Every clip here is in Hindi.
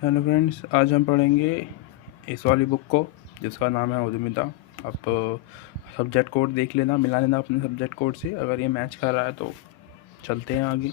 हेलो फ्रेंड्स, आज हम पढ़ेंगे इस वाली बुक को जिसका नाम है उद्यमिता। आप सब्जेक्ट कोड देख लेना, मिला लेना अपने सब्जेक्ट कोड से। अगर ये मैच कर रहा है तो चलते हैं आगे।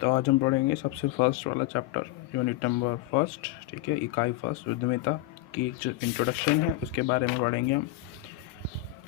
तो आज हम पढ़ेंगे सबसे फर्स्ट वाला चैप्टर, यूनिट नंबर फर्स्ट। ठीक है, इकाई फर्स्ट, उद्यमिता की जो इंट्रोडक्शन है उसके बारे में पढ़ेंगे हम।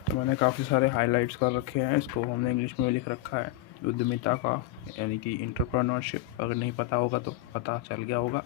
तो मैंने काफ़ी सारे हाइलाइट्स कर रखे हैं, इसको हमने इंग्लिश में लिख रखा है उद्यमिता का, यानी कि एंटरप्रेन्योरशिप। अगर नहीं पता होगा तो पता चल गया होगा।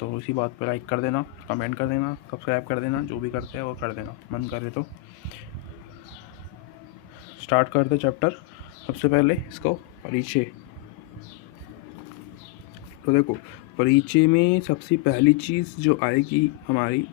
तो इसी बात पर लाइक कर देना, कमेंट कर देना, सब्सक्राइब कर देना, जो भी करते हैं वो कर देना, मन करे तो। स्टार्ट करते चैप्टर। सबसे पहले इसको परिचय। तो देखो, परिचय में सबसे पहली चीज़ जो आएगी हमारी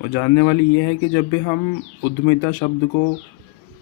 वो जानने वाली ये है कि जब भी हम उद्यमिता शब्द को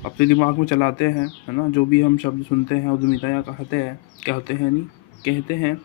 अपने दिमाग में चलाते हैं, है ना, जो भी हम शब्द सुनते हैं उद्यमिता या कहते हैं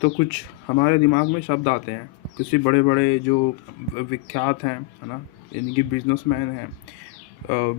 तो कुछ हमारे दिमाग में शब्द आते हैं। किसी बड़े बड़े जो विख्यात हैं, है ना, यानी कि बिजनेसमैन हैं,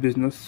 बिजनेस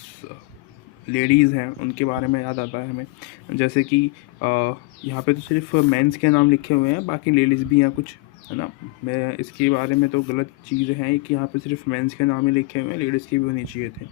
लेडीज़ हैं, उनके बारे में याद आता है हमें। जैसे कि यहाँ पे तो सिर्फ मेंस के नाम लिखे हुए हैं, बाकी लेडीज़ भी हैं कुछ, है ना। मैं इसके बारे में तो गलत चीज़ है कि यहाँ पे सिर्फ मेंस के नाम ही लिखे हुए हैं, लेडीज़ के भी होने चाहिए थे।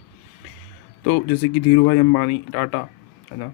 तो जैसे कि धीरू भाई अंबानी, टाटा, है ना।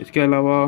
इसके अलावा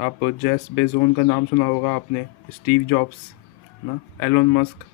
आप जेफ बेजोस का नाम सुना होगा आपने, स्टीव जॉब्स, है ना, एलोन मस्क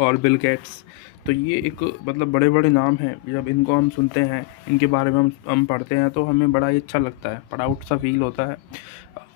और बिल गेट्स। तो ये एक मतलब बड़े बड़े नाम हैं। जब इनको हम सुनते हैं, इनके बारे में हम पढ़ते हैं तो हमें बड़ा ही अच्छा लगता है, प्राउड सा फील होता है।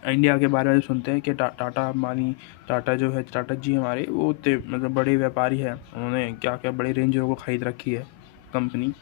इंडिया के बारे में सुनते हैं कि टाटा अंबानी, टाटा जो है, टाटा जी हमारे वो मतलब बड़े व्यापारी हैं, उन्होंने क्या क्या बड़े रेंजरों को ख़रीद रखी है कंपनी।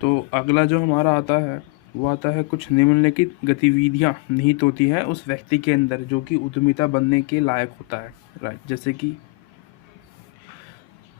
तो अगला जो हमारा आता है वो आता है, कुछ निम्नलिखित गतिविधियाँ निहित होती है उस व्यक्ति के अंदर जो कि उद्यमिता बनने के लायक होता है। राइट, जैसे कि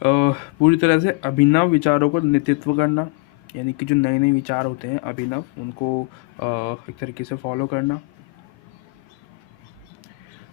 पूरी तरह से अभिनव विचारों को नेतृत्व करना, यानी कि जो नए नए विचार होते हैं अभिनव, उनको एक तरीके से फॉलो करना।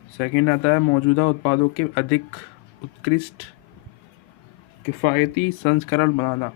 सेकंड आता है मौजूदा उत्पादों के अधिक उत्कृष्ट किफ़ायती संस्करण बनाना,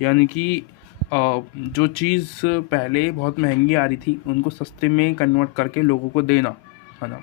यानी कि जो चीज़ पहले बहुत महंगी आ रही थी उनको सस्ते में कन्वर्ट करके लोगों को देना, है ना।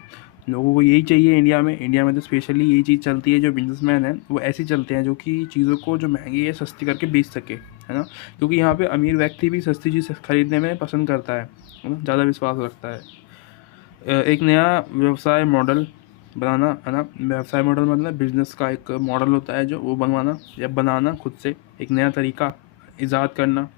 लोगों को यही चाहिए इंडिया में तो स्पेशली यही चीज़ चलती है। जो बिजनेसमैन हैं वो ऐसे चलते हैं जो कि चीज़ों को जो महंगी है सस्ती करके बेच सके, है ना। क्योंकि यहाँ पे अमीर व्यक्ति भी सस्ती चीज़ खरीदने में पसंद करता है ना, ज़्यादा विश्वास रखता है। एक नया व्यवसाय मॉडल बनाना, है ना। व्यवसाय मॉडल मतलब बिजनेस का एक मॉडल होता है जो वो बनवाना या बनाना, खुद से एक नया तरीका ईजाद करना।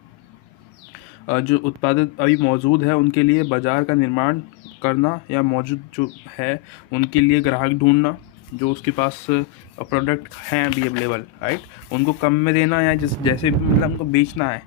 जो उत्पादित अभी मौजूद है उनके लिए बाज़ार का निर्माण करना, या मौजूद जो है उनके लिए ग्राहक ढूंढना, जो उसके पास प्रोडक्ट हैं अभी अवेलेबल, राइट, उनको कम में देना, या जैसे भी मतलब उनको बेचना है।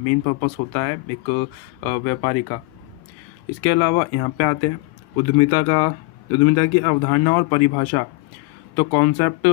मेन पर्पस होता है एक व्यापारी का। इसके अलावा यहाँ पे आते हैं उद्यमिता की अवधारणा और परिभाषा। तो कॉन्सेप्ट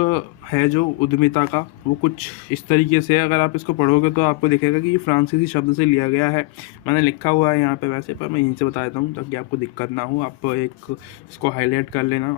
है जो उद्यमिता का वो कुछ इस तरीके से, अगर आप इसको पढ़ोगे तो आपको दिखेगा कि ये फ्रांसीसी शब्द से लिया गया है। मैंने लिखा हुआ है यहाँ पे वैसे, पर मैं यहीं से बता देता हूँ ताकि आपको दिक्कत ना हो। आप एक इसको हाईलाइट कर लेना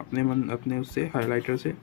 अपने उससे, हाईलाइटर से,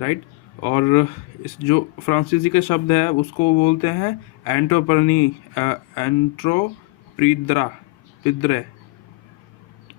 राइट। और इस जो फ्रांसीसी का शब्द है उसको बोलते हैं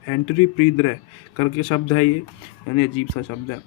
एंट्रीप्रीद्रे करके शब्द है ये, यानी अजीब सा शब्द है।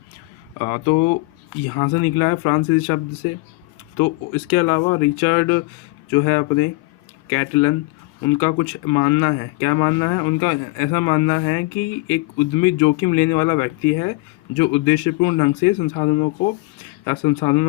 तो यहाँ से निकला है फ्रांसीसी शब्द से। तो इसके अलावा रिचर्ड जो है अपने कैटलन, उनका कुछ मानना है, क्या मानना है उनका, ऐसा मानना है कि एक उद्यमी जोखिम लेने वाला व्यक्ति है जो उद्देश्यपूर्ण ढंग से संसाधनों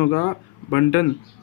का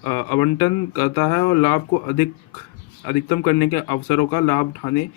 आवंटन करता है और लाभ को अधिकतम करने के अवसरों का लाभ उठाने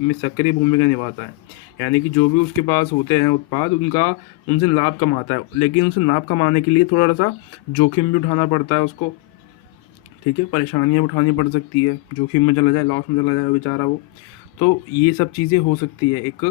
में सक्रिय भूमिका निभाता है। यानी कि जो भी उसके पास होते हैं उत्पाद, उनसे लाभ कमाता है, लेकिन उनसे लाभ कमाने के लिए थोड़ा सा जोखिम भी उठाना पड़ता है उसको। ठीक है, परेशानियां उठानी पड़ सकती है, जोखिम में चला जाए, लॉस में चला जाए बेचारा वो। तो ये सब चीज़ें हो सकती है एक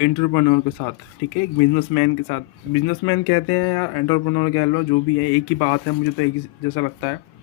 एंटरप्रेन्योर के साथ, ठीक है, एक बिजनेसमैन के साथ। बिजनेसमैन कहते हैं या एंटरप्रेन्योर कह लो, जो भी है एक ही बात है, मुझे तो एक ही जैसा लगता है।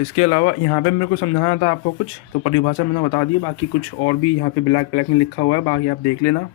इसके अलावा यहाँ पे मेरे को समझाना था आपको कुछ, तो परिभाषा मैंने बता दी, बाकी कुछ और भी यहाँ पे ब्लैक में लिखा हुआ है, बाकी आप देख लेना।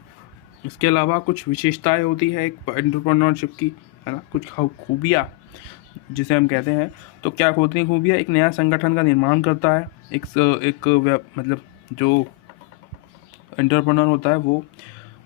इसके अलावा कुछ विशेषताएं होती है एक एंटरप्रेन्योरशिप की, है ना, कुछ खूबियाँ। जिसे हम कहते हैं। तो क्या होती है खूबियाँ, एक नया संगठन का निर्माण करता है, मतलब जो एंटरप्रेन्योर होता है वो,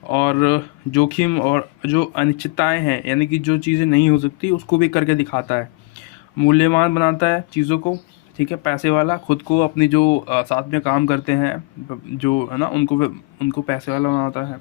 और जोखिम और जो अनिश्चितताएं हैं, यानी कि जो चीज़ें नहीं हो सकती उसको भी करके दिखाता है। मूल्यवान बनाता है चीज़ों को, ठीक है, पैसे वाला खुद को, अपनी जो साथ में काम करते हैं जो है ना, उनको पैसे वाला बनाता है।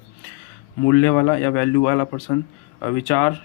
मूल्य वाला या वैल्यू वाला पर्सन विचार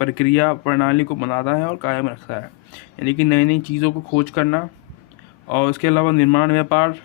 प्रक्रिया प्रणाली को बनाता है और कायम रखता है, यानी कि नई नई चीज़ों को खोज करना। और उसके अलावा निर्माण व्यापार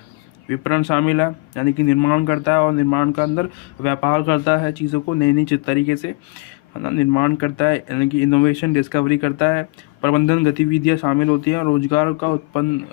विपणन शामिल है, यानी कि निर्माण करता है और निर्माण का अंदर व्यापार करता है, चीज़ों को नई नई तरीके से, है ना, निर्माण करता है, यानी कि इनोवेशन डिस्कवरी करता है। प्रबंधन गतिविधियाँ शामिल होती हैं,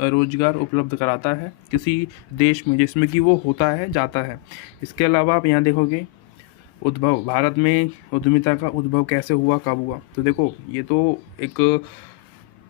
रोजगार उपलब्ध कराता है किसी देश में जिसमें कि वो होता है जाता है। इसके अलावा आप यहाँ देखोगे उद्भव, भारत में उद्यमिता का उद्भव कैसे हुआ, कब हुआ। तो देखो ये तो एक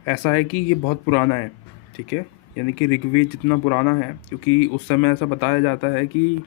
ऐसा है कि ये बहुत पुराना है, ठीक है, यानी कि ऋग्वेद जितना पुराना है, क्योंकि उस समय ऐसा बताया जाता है कि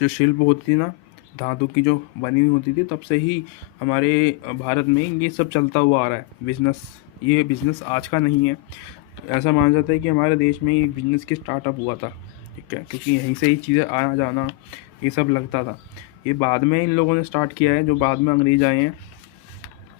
जो शिल्प होती थी ना, धातु की जो बनी हुई होती थी, तब से ही हमारे भारत में ये सब चलता हुआ आ रहा है बिजनेस। ये बिज़नेस आज का नहीं है, ऐसा माना जाता है कि हमारे देश में एक बिजनेस की स्टार्टअप हुआ था, ठीक है, क्योंकि यहीं से ही चीज़ें आना जाना ये सब लगता था। ये बाद में इन लोगों ने स्टार्ट किया है, जो बाद में अंग्रेज आए हैं,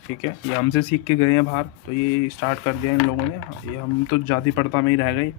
ठीक है, ये हमसे सीख के गए हैं बाहर, तो ये स्टार्ट कर दिया इन लोगों ने। ये हम तो जाति प्रथा में ही रह गए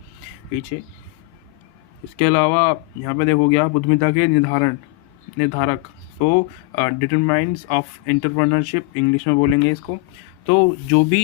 पीछे। इसके अलावा यहाँ पे देखोगे आप उद्यमिता के निर्धारक, तो डिटरमाइंस ऑफ एंटरप्रेन्योरशिप इंग्लिश में बोलेंगे इसको। तो जो भी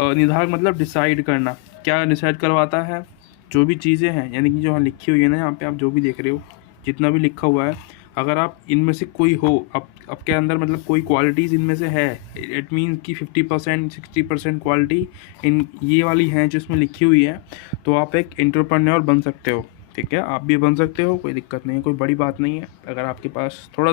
निर्धारक मतलब डिसाइड करना, क्या डिसाइड करवाता है, जो भी चीज़ें हैं, यानी कि जो यहाँ लिखी हुई है ना, यहाँ पे आप जो भी देख रहे हो, जितना भी लिखा हुआ है, अगर आप इनमें से कोई हो, आपके अंदर मतलब कोई क्वालिटीज़ इनमें से है, इट मीन कि 50% 60% क्वालिटी इन ये वाली हैं जो इसमें लिखी हुई है, तो आप एक एंटरप्रेन्योर बन सकते हो, ठीक है, आप भी बन सकते हो, कोई दिक्कत नहीं है, कोई बड़ी बात नहीं है। अगर आपके पास थोड़ा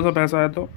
सा पैसा है तो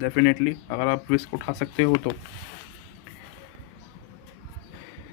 डेफिनेटली, अगर आप रिस्क उठा सकते हो तो।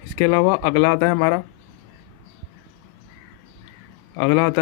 इसके अलावा अगला आता है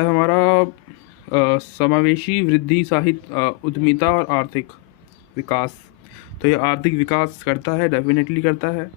हमारा समावेशी वृद्धि साहित्य उद्यमिता और आर्थिक विकास। तो ये आर्थिक विकास करता है, डेफिनेटली करता है,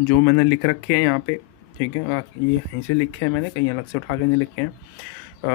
जो मैंने लिख रखे हैं यहाँ पे, ठीक है, ये यहीं से लिखे हैं मैंने, कहीं अलग से उठा के नहीं लिखे हैं।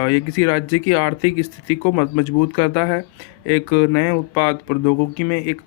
ये किसी राज्य की आर्थिक स्थिति को मजबूत करता है, एक नए उत्पाद प्रौद्योगिकी में एक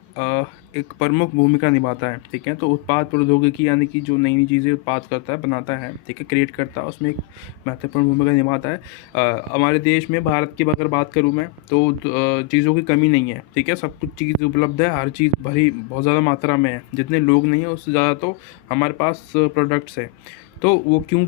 प्रमुख भूमिका निभाता है, ठीक है। तो उत्पाद प्रौद्योगिकी यानी कि जो नई नई चीज़ें उत्पाद करता है, बनाता है, ठीक है, क्रिएट करता है, उसमें एक महत्वपूर्ण भूमिका निभाता है। हमारे देश में, भारत की अगर बात करूँ मैं, तो चीज़ों की कमी नहीं है, ठीक है, सब कुछ चीज़ उपलब्ध है, हर चीज़ भरी बहुत ज़्यादा मात्रा में है, जितने लोग नहीं है उससे ज़्यादा तो हमारे पास प्रोडक्ट्स है। तो वो क्यों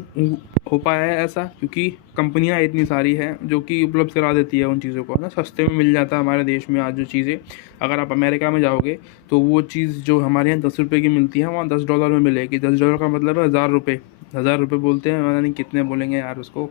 हो पाया है ऐसा, क्योंकि कंपनियां इतनी सारी हैं जो कि उपलब्ध करा देती है उन चीज़ों को, ना, सस्ते में मिल जाता है हमारे देश में आज जो चीज़ें। अगर आप अमेरिका में जाओगे तो वो चीज़ जो हमारे यहाँ 10 रुपये की मिलती है, वहाँ $10 में मिलेगी। $10 का मतलब है 1000 रुपये, 1000 रुपये बोलते हैं, पता नहीं कितने बोलेंगे यार उसको,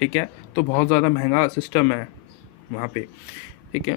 ठीक है। तो बहुत ज़्यादा महंगा सिस्टम है वहाँ पे, ठीक है।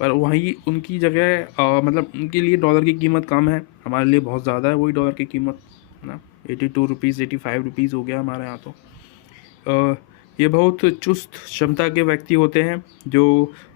पर वहीं उनकी जगह मतलब उनके लिए डॉलर की कीमत कम है, हमारे लिए बहुत ज़्यादा है वही डॉलर की कीमत, है ना। 82 रुपीज़ 85 रुपीज़ हो गया हमारे यहाँ तो। ये बहुत चुस्त क्षमता के व्यक्ति होते हैं जो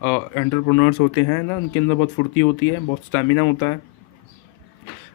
एंटरप्रेन्योर्स होते हैं ना, उनके अंदर बहुत फुर्ती होती है, बहुत स्टैमिना होता है,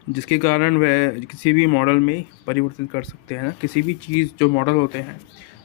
जिसके कारण वह किसी भी मॉडल में परिवर्तित कर सकते हैं ना, किसी भी चीज़ जो मॉडल होते हैं।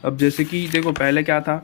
अब जैसे कि देखो पहले क्या था,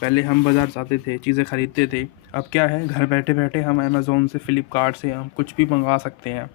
पहले हम बाज़ार जाते थे, चीज़ें ख़रीदते थे। अब क्या है, घर बैठे बैठे हम अमेज़ोन से, फ्लिपकार्ट से हम कुछ भी मंगवा सकते हैं।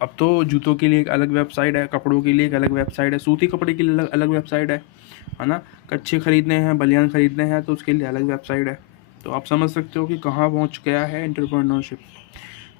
अब तो जूतों के लिए एक अलग वेबसाइट है, कपड़ों के लिए एक अलग वेबसाइट है, सूती कपड़े के लिए अलग अलग वेबसाइट है ना। कच्छे ख़रीदने हैं, बनियान ख़रीदने हैं तो उसके लिए अलग वेबसाइट है। तो आप समझ सकते हो कि कहाँ पहुँच गया है एंटरप्रेन्योरशिप,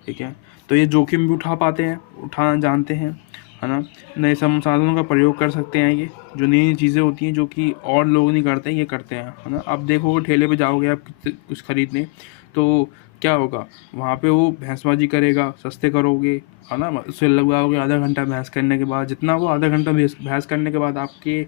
ठीक है। तो ये जोखिम भी उठा पाते हैं, उठाना जानते हैं, है ना। नए संसाधनों का प्रयोग कर सकते हैं, ये जो नई नई चीज़ें होती हैं जो कि और लोग नहीं करते, ये करते हैं, है ना। अब देखो ठेले पे जाओगे आप कुछ ख़रीदने, तो क्या होगा वहाँ पे, वो भैंसबाजी करेगा, सस्ते करोगे, है ना, उससे लगवाओगे, आधा घंटा बहस करने के बाद, जितना वो आधा घंटा बहस करने के बाद आपके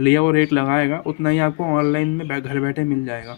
लिए वो रेट लगाएगा, उतना ही आपको ऑनलाइन में घर बैठे मिल जाएगा।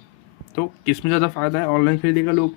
तो किस में ज़्यादा फ़ायदा है, ऑनलाइन खरीदेगा लोग,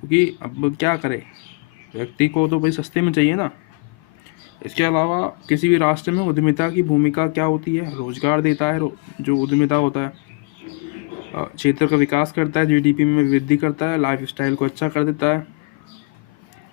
क्योंकि अब क्या करें, व्यक्ति को तो भाई सस्ते में चाहिए ना। इसके अलावा किसी भी राष्ट्र में उद्यमिता की भूमिका क्या होती है, रोजगार देता है, जो उद्यमिता होता है, क्षेत्र का विकास करता है, जीडीपी में वृद्धि करता है, लाइफ स्टाइल को अच्छा कर देता है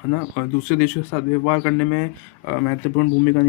है ना, और दूसरे देशों के साथ व्यवहार करने में महत्वपूर्ण भूमिका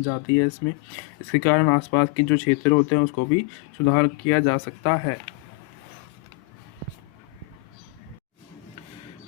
जाती है इसमें। इसके कारण आसपास के जो क्षेत्र होते हैं उसको भी सुधार किया जा सकता है।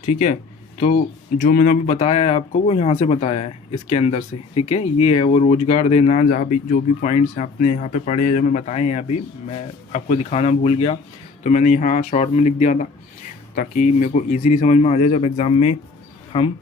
ठीक है, तो जो मैंने अभी बताया है आपको वो यहाँ से बताया है इसके अंदर से। ठीक है, ये है वो रोजगार देना, जहाँ भी जो भी पॉइंट्स आपने यहाँ पे पढ़े हैं जो मैं बताए हैं अभी, मैं आपको दिखाना भूल गया तो मैंने यहाँ शॉर्ट में लिख दिया था ताकि मेरे को ईजीली समझ में आ जाए जब एग्ज़ाम में हम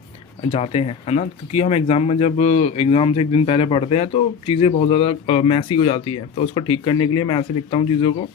जाते हैं, है ना। क्योंकि हम एग्ज़ाम में जब एग्ज़ाम से एक दिन पहले पढ़ते हैं तो चीज़ें बहुत ज़्यादा मैसी हो जाती है, तो उसको ठीक करने के लिए मैं ऐसे लिखता हूँ चीज़ों को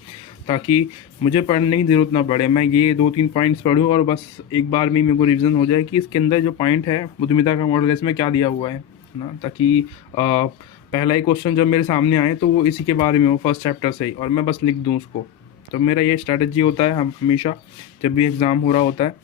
ताकि मुझे पढ़ने की ज़रूरत ना पड़े, मैं ये 2-3 पॉइंट्स पढ़ूँ और बस एक बार में मेरे को रिवीजन हो जाए कि इसके अंदर जो पॉइंट है बुद्धिमत्ता का मॉडल इसमें क्या दिया हुआ है ना। ताकि पहला ही क्वेश्चन जब मेरे सामने आए तो वो इसी के बारे में हो, फर्स्ट चैप्टर से ही, और मैं बस लिख दूँ उसको। तो मेरा ये स्ट्रैटेजी होता है हम हमेशा जब भी एग्ज़ाम हो रहा होता है।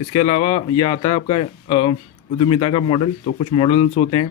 इसके अलावा ये आता है आपका उद्यमिता का मॉडल। तो कुछ मॉडल्स होते हैं,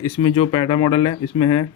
इसमें जो पहला मॉडल है इसमें है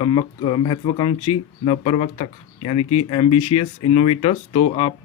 महत्वाकांक्षी नवप्रवर्तक, यानी कि एम्बिशियस इनोवेटर्स। तो आप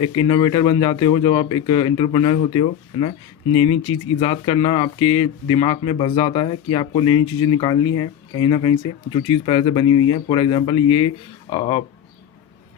एक इनोवेटर बन जाते हो जब आप एक एंटरप्रेन्योर होते हो, है ना। नई नई चीज़ ईजाद करना आपके दिमाग में बस जाता है कि आपको नई नई चीज़ें निकालनी है कहीं ना कहीं से, जो चीज़ पहले से बनी हुई है। फॉर एग्जांपल ये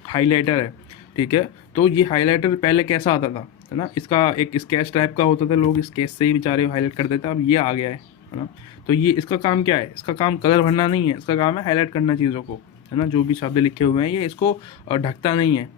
हाइलाइटर है, ठीक है। तो ये हाइलाइटर पहले कैसा आता था, है ना, इसका एक स्केच टाइप का होता था, लोग स्केच से ही बेचारे हाईलाइट कर देते, अब ये आ गया है ना। तो ये इसका काम क्या है, इसका काम कलर भरना नहीं है, इसका काम है हाईलाइट करना चीज़ों को, है ना। जो भी शब्द लिखे हुए हैं ये इसको ढकता नहीं है,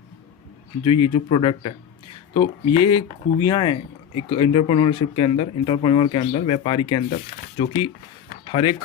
ये जो प्रोडक्ट है। तो ये खूबियाँ हैं एक एंटरप्रेन्योरशिप के अंदर, एंटरप्रेन्योर के अंदर, व्यापारी के अंदर, जो कि हर एक,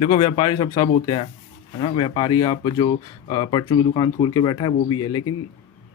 देखो व्यापारी सब होते हैं, है ना। व्यापारी आप जो परचून की दुकान खोल के बैठा है वो भी है, लेकिन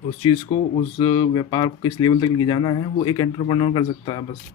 उस चीज़ को, उस व्यापार को किस लेवल तक ले जाना है वो एक एंटरप्रेन्योर कर सकता है बस।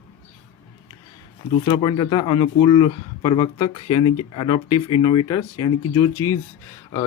दूसरा पॉइंट आता है अनुकूल प्रवर्तक, यानी कि अडॉप्टिव इनोवेटर्स, यानी कि जो चीज़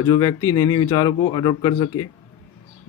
जो व्यक्ति नए नए विचारों को अडॉप्ट कर सके,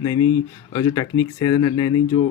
नई नई जो टेक्निक्स है, नए नई जो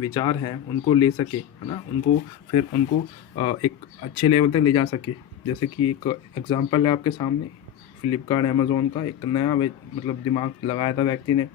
विचार हैं उनको ले सके, है ना, उनको फिर उनको एक अच्छे लेवल तक ले जा सके। जैसे कि एक एग्जांपल है आपके सामने, फ्लिपकार्ट अमेज़ोन का एक नया मतलब दिमाग लगाया था व्यक्ति ने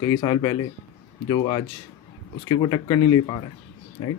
कई साल पहले, जो आज उसके कोई टक्कर नहीं ले पा रहा है, राइट।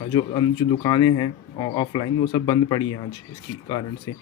जो दुकानें हैं ऑफलाइन वो सब बंद पड़ी हैं आज इसकी कारण से।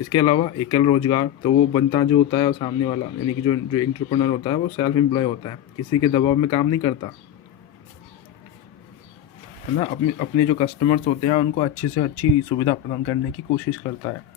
इसके अलावा एकल रोजगार, तो वो बनता जो होता है और सामने वाला, यानी कि जो एंटरप्रेन्योर होता है वो सेल्फ एम्प्लॉय होता है, किसी के दबाव में काम नहीं करता, है ना। अपने जो कस्टमर्स होते हैं उनको अच्छी से अच्छी सुविधा प्रदान करने की कोशिश करता है।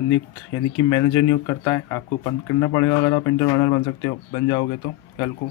नियुक्त, यानी कि मैनेजर नियुक्त करता है, आपको करना पड़ेगा अगर आप एंटरप्रेन्योर बन जाओगे तो कल को।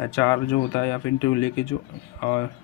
HR जो होता है या फिर इंटरव्यू लेके जो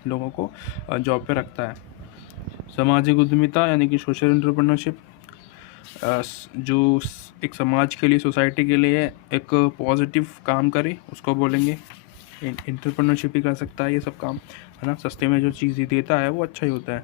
लोगों को जॉब पे रखता है। सामाजिक उद्यमिता, यानी कि सोशल एंटरप्रेन्योरशिप, जो एक समाज के लिए, सोसाइटी के लिए एक पॉजिटिव काम करे उसको बोलेंगे। एंटरप्रेन्योरशिप ही कर सकता है ये सब काम, है ना। सस्ते में जो चीज़ देता है वो अच्छा ही होता है,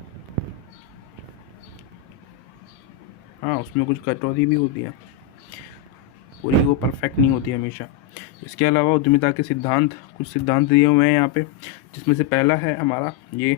हाँ उसमें कुछ कटौती भी होती है, पूरी वो परफेक्ट नहीं होती हमेशा। इसके अलावा उद्यमिता के सिद्धांत, कुछ सिद्धांत दिए हुए हैं यहाँ पे, जिसमें से पहला है हमारा ये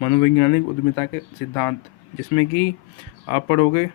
मनोवैज्ञानिक उद्यमिता के सिद्धांत, जिसमें कि आप पढ़ोगे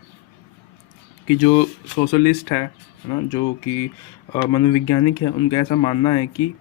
कि जो सोशलिस्ट है ना, जो कि मनोवैज्ञानिक है, उनका ऐसा मानना है कि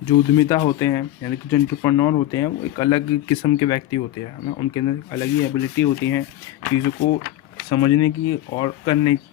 जो उद्यमिता होते हैं, यानी कि जो एंटरप्रेन्योर होते हैं, वो एक अलग किस्म के व्यक्ति होते हैं ना, उनके अंदर अलग ही एबिलिटी होती है चीज़ों को समझने की और करने की।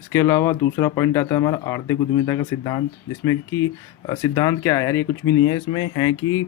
इसके अलावा दूसरा पॉइंट आता है हमारा आर्थिक उद्यमिता का सिद्धांत, जिसमें कि सिद्धांत क्या है यार, ये कुछ भी नहीं है, इसमें है कि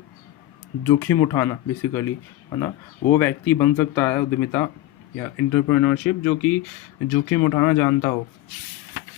जोखिम उठाना बेसिकली, है ना। वो व्यक्ति बन सकता है उद्यमिता या एंटरप्रेन्योरशिप जो कि जोखिम उठाना जानता हो।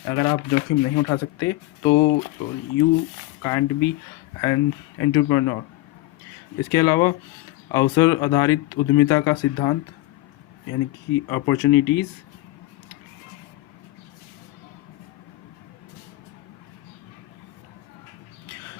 अगर आप जोखिम नहीं उठा सकते तो you can't be an entrepreneur. इसके अलावा अवसर आधारित उद्यमिता का सिद्धांत, यानी कि अपॉर्चुनिटीज़,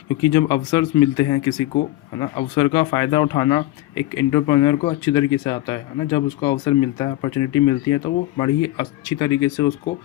क्योंकि जब अवसर मिलते हैं किसी को, है ना, अवसर का फ़ायदा उठाना एक एंटरप्रेन्योर को अच्छी तरीके से आता है ना। जब उसको अवसर मिलता है, अपॉर्चुनिटी मिलती है, तो वो बड़ी ही अच्छी तरीके से उसको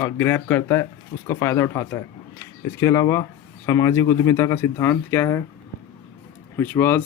ग्रैब करता है, उसका फ़ायदा उठाता है। इसके अलावा सामाजिक उद्यमिता का सिद्धांत क्या है, विश्वास,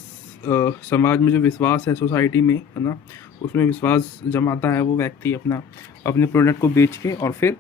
समाज में जो विश्वास है सोसाइटी में, है ना, उसमें विश्वास जमाता है वो व्यक्ति अपने प्रोडक्ट को बेच के और फिर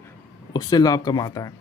उससे लाभ कमाता है।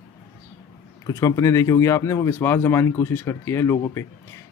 कुछ कंपनी देखी होगी आपने, वो विश्वास जमाने की कोशिश करती है लोगों पे।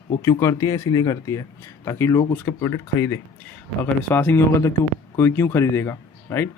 वो क्यों करती है? इसीलिए करती है ताकि लोग उसके प्रोडक्ट खरीदें। अगर विश्वास ही नहीं होगा तो कोई क्यों खरीदेगा, राइट।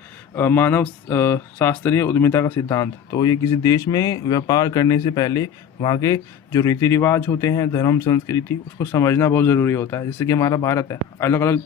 मानव शास्त्रीय उद्यमिता का सिद्धांत, तो ये किसी देश में व्यापार करने से पहले वहाँ के जो रीति रिवाज होते हैं, धर्म संस्कृति, उसको समझना बहुत ज़रूरी होता है। जैसे कि हमारा भारत है, अलग अलग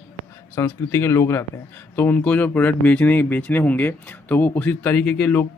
संस्कृति के लोग रहते हैं, तो उनको जो प्रोडक्ट बेचने होंगे तो वो उसी तरीके के लोग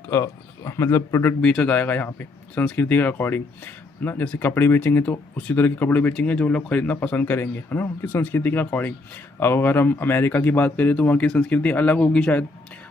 मतलब प्रोडक्ट बेचा जाएगा यहाँ पे संस्कृति के अकॉर्डिंग, है ना। जैसे कपड़े बेचेंगे तो उसी तरह के कपड़े बेचेंगे जो लोग खरीदना पसंद करेंगे, है ना, उनकी संस्कृति के अकॉर्डिंग। अब अगर हम अमेरिका की बात करें तो वहाँ की संस्कृति अलग होगी शायद,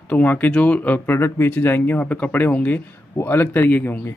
तो वहाँ के जो प्रोडक्ट बेचे जाएंगे, वहाँ पे कपड़े होंगे, वो अलग तरीके के होंगे।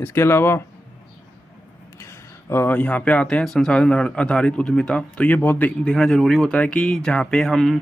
इसके अलावा यहाँ पे आते हैं संसाधन आधारित उद्यमिता। तो ये बहुत देखना ज़रूरी होता है कि जहाँ पे हम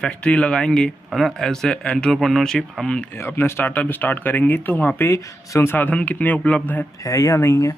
फैक्ट्री लगाएंगे, है ना, एज ए एंटरप्रेन्योरशिप हम अपना स्टार्टअप स्टार्ट करेंगे, तो वहाँ पे संसाधन कितने उपलब्ध है या नहीं है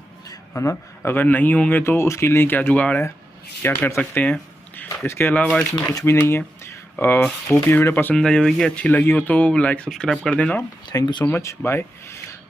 ना। अगर नहीं होंगे तो उसके लिए क्या जुगाड़ है, क्या कर सकते हैं। इसके अलावा इसमें कुछ भी नहीं है। होप ये वीडियो पसंद आई होगी, अच्छी लगी हो तो लाइक सब्सक्राइब कर देना। Thank you so much, bye,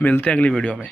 मिलते हैं अगली वीडियो में।